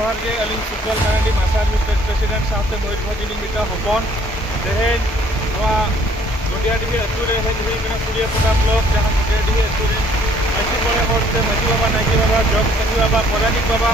जोहार गे अलिंग सुकल Marandi मासार state president साथे मयूरभंज मिटा हपन तेहेन गुंडियाडीही अतु रे हेज हुई कना कुड़ियापदा ब्लॉक जहां गुंडियाडीही अतु रे माजी बड़े हर से माजी बाबा नायकी बाबा जग माजी बाबा परानिक बाबा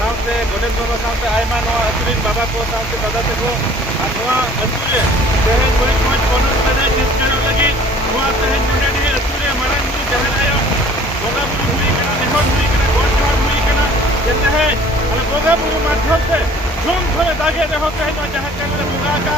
साथे गणेश बाबा साथे आयमा नवा अतुरिन बाबा को साथे दादा तको आ नवा अतु रे तेहेन मयूरभंज बनस लड़ाई जितकारो लगी नवा तेहेन गुंडियाडीही अतु रे मारांग मुनि जहां आयो बोगा बुरु हुई कना नेहर हुई कना गोड जोहार हुई कना जेते है अरे बोगा बुरु माध्यम से झुम धरे दागे रहो तेहेन जहां केंद्र बोगा का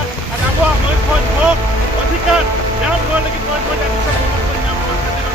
अबुआ मयूरभंज भोग अधिकार नाम को लगी मयूरभंज अधिकार नाम को खातिर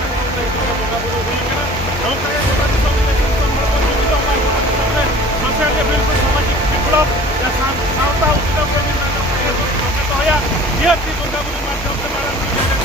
बोगा बुरु हुई कना नौका ये बोगा दिसों में संभल को जुड़ित होगा सामने मसर के बिल्कुल सामाजिक विप्लव या सावता उचित प्रवीण नाम का ये तो होया ये बोगा बुरु माध्यम से मारा